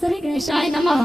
श्री गणेशाय नमः।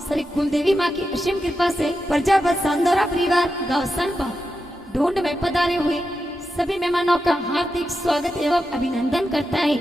श्री कुलदेवी माँ की असीम कृपा से प्रजापत सांदोरा परिवार गांव सनपा ढूंढ में पधारे हुए सभी मेहमानों का हार्दिक स्वागत एवं अभिनंदन करता है।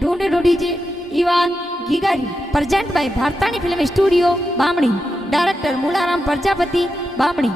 ढूंढ डीजे इवान गिगारी प्रेजेंट बाय भारतानी film studio Bamni, director Moolaram Prajapati Bamni.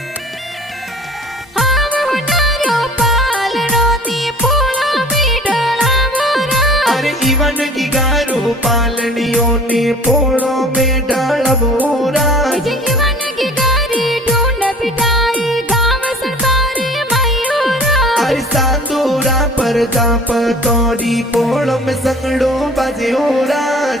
इवन गिगारो पालनियों ने पोड़ो में डालबोरा इवन गिगारी ढूंढ पिटाई गांव सरपारे मयूरा। अरे सांदोरा पर जापतोरी पोड़ो में संगड़ो बाजे ओराज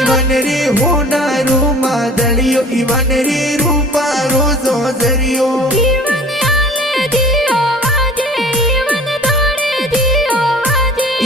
इवन रे होनारो मादलियो इवन रे रूपा रोजो जरियो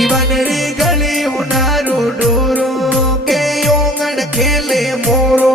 इवन रे गले उनारो डोरो के योंगन खेले मोरो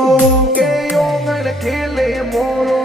के योंगन खेले मोरो।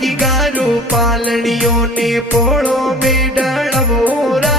गिगारो पालनियों ने पोड़ो में डालबोरा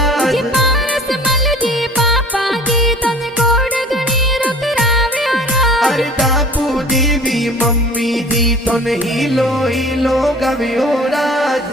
अरे दापू देवी मम्मी दी तो हीलो हीलो गव्योराज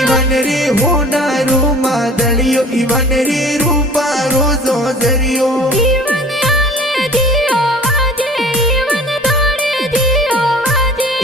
इवन रे होनारो मादलियो इवन रे रूपा रोजो जरियो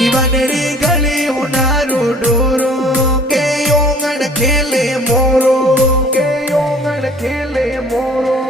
इवन रे गले उनारो डोरो के योंगन खेले मोरो के योंगन खेले मोरो।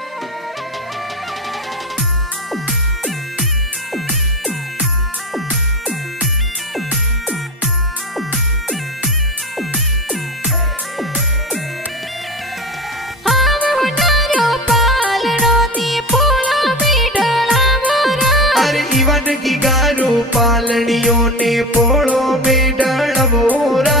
गिगारो पालनियों ने पोड़ो में डालबोरा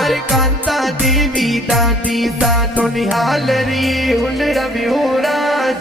अरे कांता देवी दादी सातो निहाल रे उलरा ब्योराज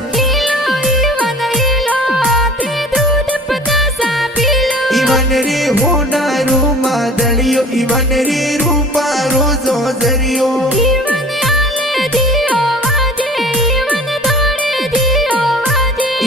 इवन रे होनारो मादलियो इवन रे रूपा रोजो जरियो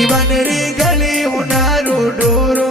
इवन रे गले उनारो डोरो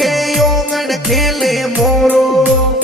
के योंगन खेले मोरो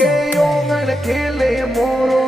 के योंगन खेले मोरो।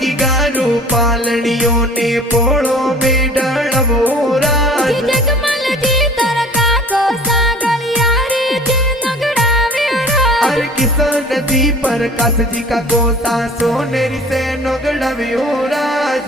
गिगारो पालनियों ने पोड़ो में डालबोरा अरे किसान नदी पर कास जी का गोता सोनेरी से नगड़ा व्योराज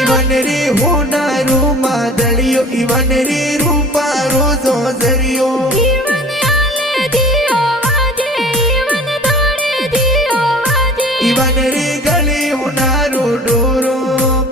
इवन रे होनारो मादलियो इवन रे रूपा रोजो जरियो इवन रे गले उनारो डोरो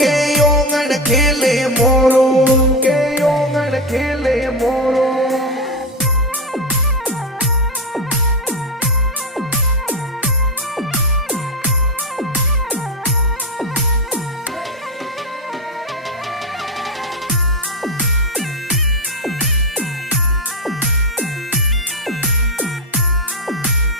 के योंगन खेले मोरो के योंगन खेले मोरो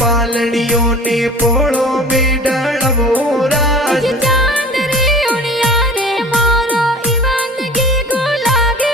पालनियों ने पोड़ो में डलवो राज चांद रे उड़िया रे मारो इवन की को लागे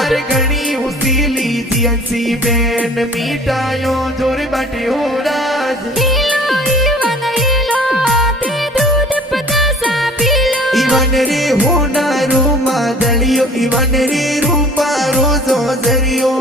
अरे घणी उसीली जियंसी बेन मीठायो जोर बटियो राज हिलो इवन हिलो ते दूध पता सा पीलो इवन रे होनारो मादलियो इवन रे रूपा रोजो जरियो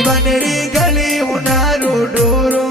इवन रे गले उनारो डोरो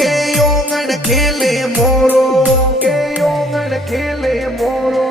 के योंगन खेले मोरो के योंगन खेले मोरो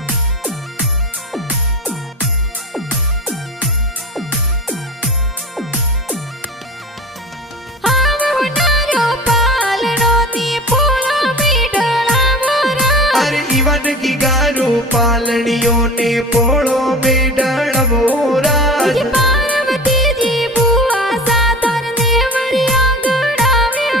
पालनियों ने पोड़ो में डलवो राज पार्वती जी बुआ सातर ने मरिया गड़ाव्यो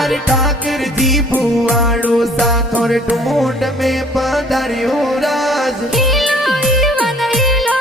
अरे ठाकर जी बुआड़ो साथोर ढूंढ में पधार्यो राज हिलो इवन हिलो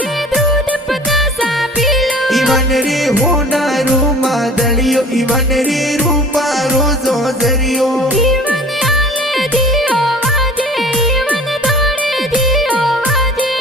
ते दूध पता सा पीलो इवन रे होनारो मादलियो इवन रे रूपा रोजो जरियो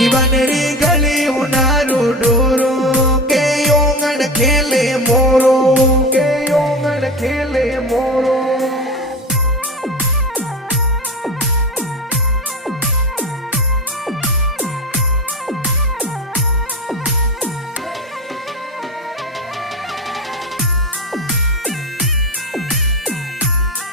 इवन रे गले उनारो डोरो के योंगन खेले मोरो के योंगन खेले मोरो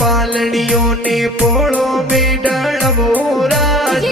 पालनियों ने पोड़ो में डलवो राज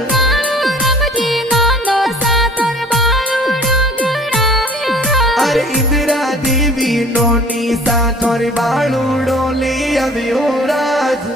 अरे इंदिरा देवी नोनी साथोर बालूड़ो ले अव्यो राज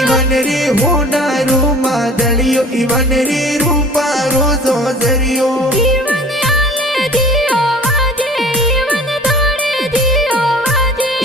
इवन रे होनारो मादलियो इवन रे रूपा रोजो जरियो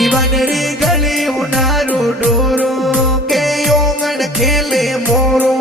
इवन रे गले उनारो डोरो के योंगन खेले मोरो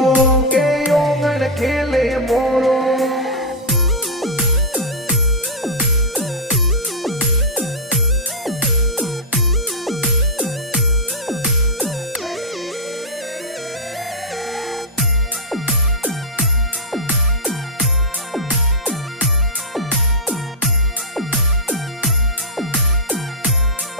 के योंगन खेले मोरो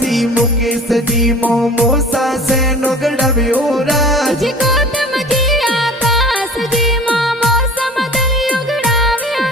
जी मुकेश जी मोमो सासे नोगड़व्यो राज गौतम जी आकाश जी मोमो समदल युगड़ाव्यो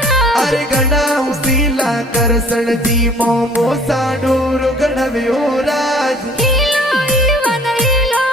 अरे गणा उसीला करसन जी मोमो साडो रुगड़व्यो राज हिलो इवन हिलो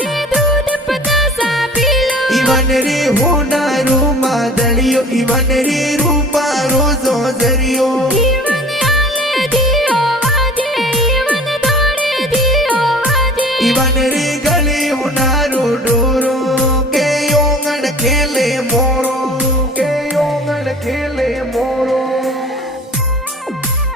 ते दूध पता सा पीलो इवन रे होनारो मादलियो इवन रे रूपा रोजो जरियो इवन रे गले उनारो डोरो के योंगन खेले मोरो के योंगन खेले मोरो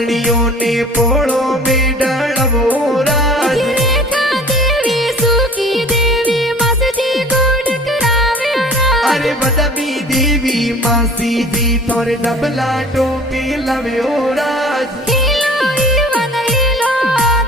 પાલણીઓ ને પોળો મેળવો રાજ રેખા દેવી સુખી દેવી માસજી ગુડ કરાવે રાજ અરે બદબી દેવી માસીજી થોરે ડબલા ટોપી લવ્યો રાજ હીલો ઈવન હીલો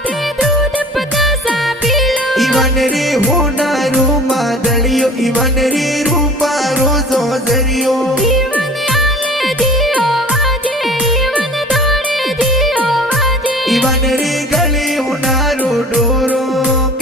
તે દૂધ પચાસા પીલો ઈવન રે હોનારું માદળિયો ઈવન રે રૂપારો જોજરિયો ઈવન આલે દિયો વાજે ઈવન દોડે દિયો વાજે ઈવન રે ગળે હોનારો ડોરો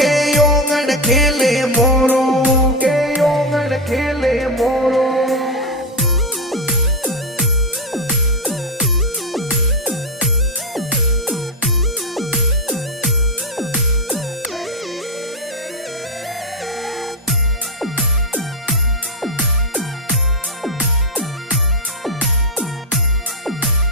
કે યોગણ ખેલે મોરો કે યોગણ ખેલે મોરો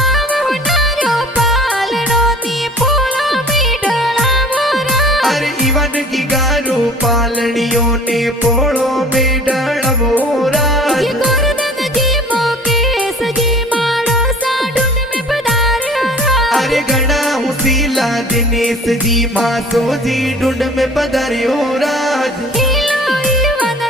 આવ હોનારો પાલણો ની પોળો મીઠળાવો રાજ અરે ઈવન ગીગારો પાલણીઓ ને પોળો મેળવો રાજ ये गोरधन जी मुकेश जी मारो साढुन में पधार्यो राज अरे गणा हुसीला दिनेश जी मासो जी ढूंढ में पधार्यो राज हीलो ईवन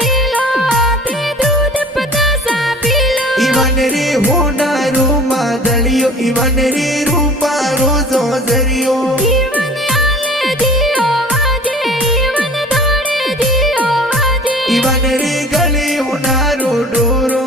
हीलो ते दूध पचासा पीलो ईवन रे होनारो मादळियो ईवन रे रूपारो जोजरियो ईवन आले दियो वाजे ईवन दौड़े दियो वाजे ईवन रे गले होनारो डोरो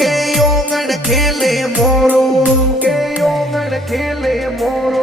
के योगण खेले मोरो के योगण खेले मोरो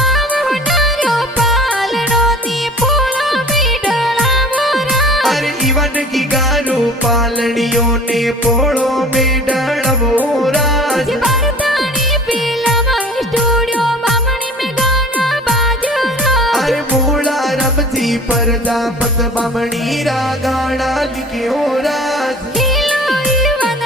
आव होनारो पालणो नी पोळो मीठळाવો રાજ अरे ईवन गीगारो पालणियों ने पोळो मेळવો राज જે ભારતાણી ફિલ્મ સ્ટુડિયો બામણી में गाना बाजो राज अरे मूला रमजी परदापत बामणी रागाणा लिख्यो राज हीलो ईवन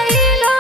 हीलो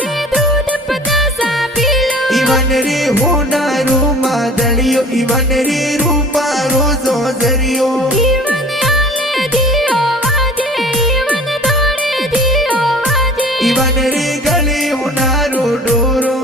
ते दूध पचासा पीलो ईवन रे होनारो मादळियो ईवन रे रूपारो जोजरियो ईवन आले दियो वाजे ईवन दौड़े दियो वाजे ईवन रे गले होनारो डोरो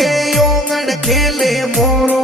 के योगण खेले मोरो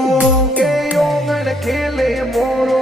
के योगण खेले मोरो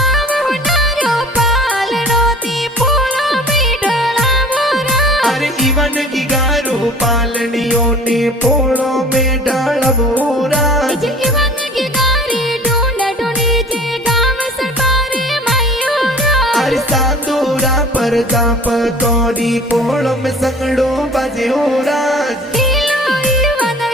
आव होनारो पालणो नी पोळो मीठळाવો રાજ अरे ईवन गीगारो पालणियों ने पोळो मेळવો राज जे ईवन की गारी ढूंढ ढूंढी जे गांव सरपारे मायो राज अरे सांदोरा पर जापतोरी पोळो में संगड़ो बाजे राज हीलो ईवन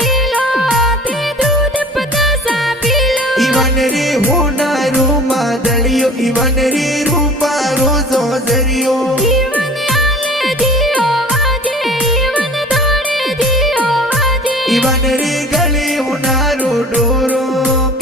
हीलो ते दूध पचासा पीलो ईवन रे होनारो मादळियो ईवन रे रूपारो जोजरियो ईवन आले दियो वाजे ईवन दौड़े दियो वाजे ईवन रे गले होनारो डोरो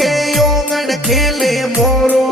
के योगण खेले मोरो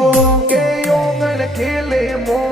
के योगण खेले मोरो